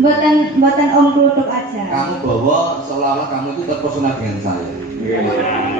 Buatan Om Klutuk aja. Kamu bawa seolah-olah kamu itu terpesona dengan saya.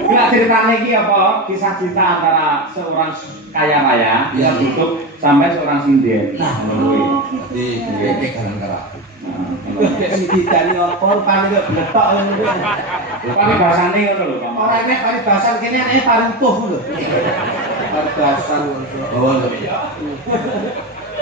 Kita ceritanya ini apa? Kisah cinta antara seorang kaya raya yang tutup sampai seorang sinden. Nah, jadi kayak galang kerak. Kayak si ditani apa rupane kok bletok ngono. Tapi bahasane ngono lho, Pak. Ora nek paribasan kene nek parintuh lho. Paribasan ngono. Oh,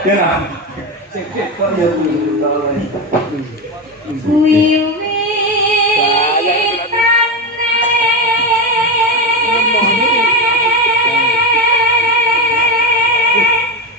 Ya. Sik kok ya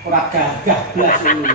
ora gagah blas ini.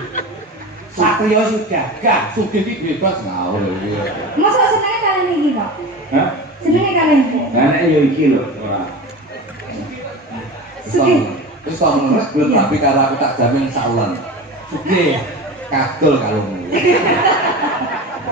Satrio sudah gagah, sugih iki bebas ngawur iki. Masa senenge kalian iki, Pak? Hah? Senenge kalian iki. Lah nek yo iki lho, ora. Wis ngono gue tapi karo aku tak jamin saulan. sugih. Kadol kalungmu.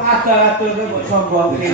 Ada-ada kok sombong iki.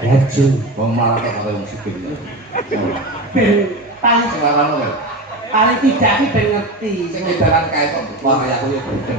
Yaju. Wong malah kok karo wong sugih. Ben paling Selaran lho. paling tidak iki ben ngerti. Sing edaran kae kok wah kaya aku yo beden.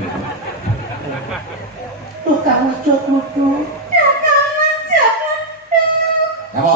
Tukang wejo klutu. Apa?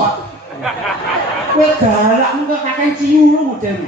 Kowe galakmu kok kakek ciu model.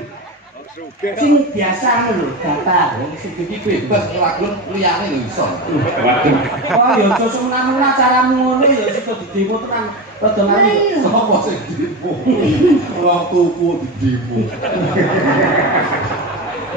Sing biasa lho, datar. Wong sugih iki bebas ngelagun liyane lho iso. Oh ya aja semena-mena caramu ngono ya sik didemo tenan rada nganu. Sopo sing demo? Wong tuku didemo.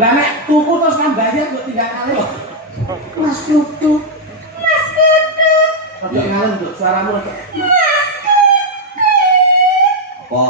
Lah nek tuku terus nambahin kok tinggal ngalih. Mas Klutu. Mas Klutu. Rada ngalih nduk suaramu rada. Apa?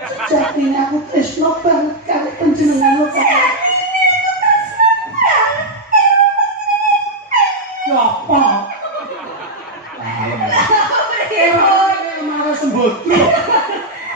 Sejatinya aku tresno banget karo panjenengan kok. Apa? Marah sembodro.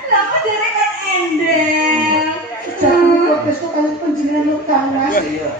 Lama dari kan endel. Sejatinya kok tresno karo panjenengan kang Mas. Iya.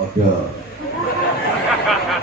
Oke.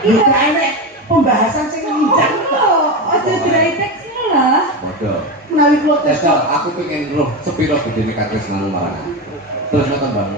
Iya enek pembahasan sing lincah kok. Ojo dry text lah. Oke. Menawi kula tes Tesal, aku pengen roh sepiro gedene katresnanmu marang. Terus ngoten, Bang.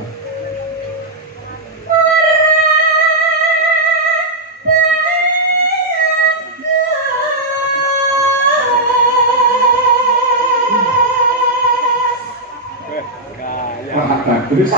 Terus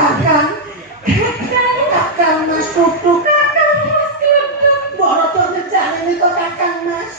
kakang Mas Klutu. Kakang Mas Klutu. Mbok rada ngejak rene to kakang Mas.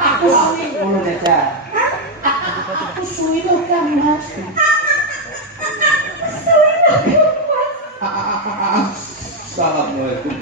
Aku suwi ngono jajal. Aku suwi to Kang Mas. Assalamualaikum.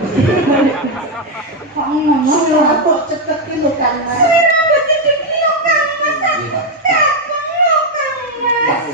Kok ngomong Suwi apa cepet ki lho Kang Mas.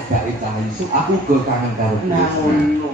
Gak icahin su, aku go kangen karo Nah ngono.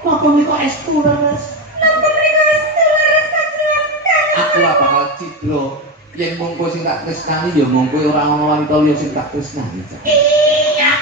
Napa mriko estu leres? aku ora bakal cidro. Yen mung kowe sing tak tresnani ya mung kowe ora ono wanita liya sing tak tresnani. Iya.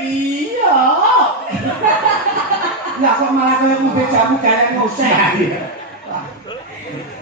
Iya. Lah kok malah koyo ngombe jamu galen ngoseh.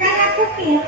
kan aku kira.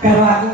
Karo aku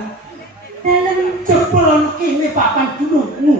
Dalam jebul kene papan dulurmu,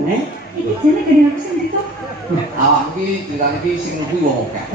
iki jane gede aku sendiri tuh. Awak iki dilan iki sing kuwi wong akeh.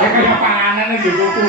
kaya panganan iki kuku.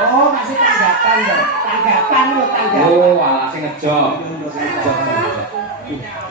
Oh, masih tanggapan lho. Tanggapan lho, tanggapan. Oh, walah sing ngejo.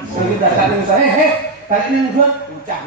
Sing dasane saya, balik nang gua bocah.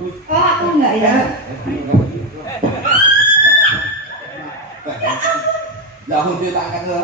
Oh, aku enggak ya. Lah aku dia tak angkat lho.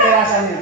Rasanya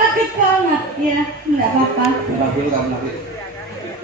Kaget banget ya, enggak apa-apa. Bentar dulu kamu nanti.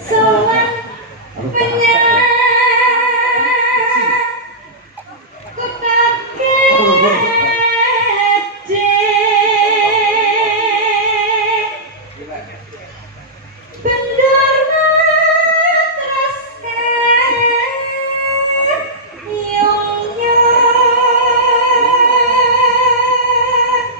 Sowan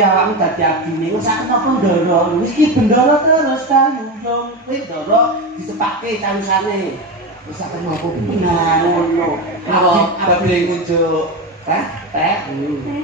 ki awakmu dadi adine wis sak napa ndara wis ki bendara terus kayu yo wis ndara disepake calusane Wis sak kenapa Bu? nah ngono Kenapa badhe ngunjuk teh? teh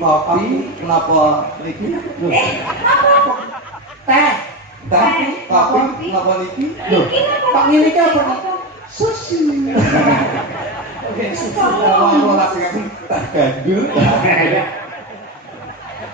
Kopi? Kenapa niki? lho teh Teh? Kopi? Kenapa niki? lho kok ngene iki apa sushi oke sushi Kalau ora sing teh gandul.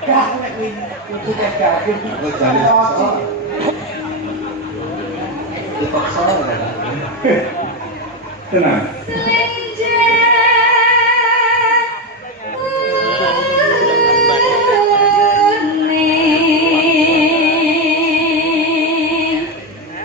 gak nek iki teh gandul Wis jane iso. Dipaksa ya. Tenang.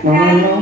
Ngono.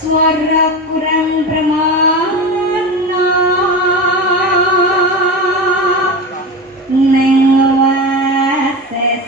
Suara kurang bermakna neng wases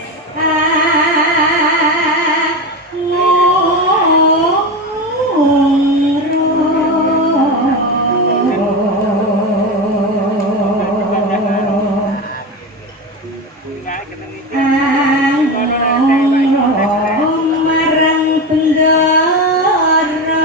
marang penggara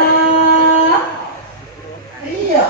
iya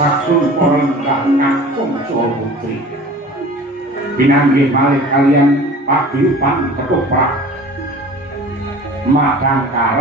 Sakun orang kakung Jawa Putri pinanggih malih kalian paguyuban ketoprak madang karo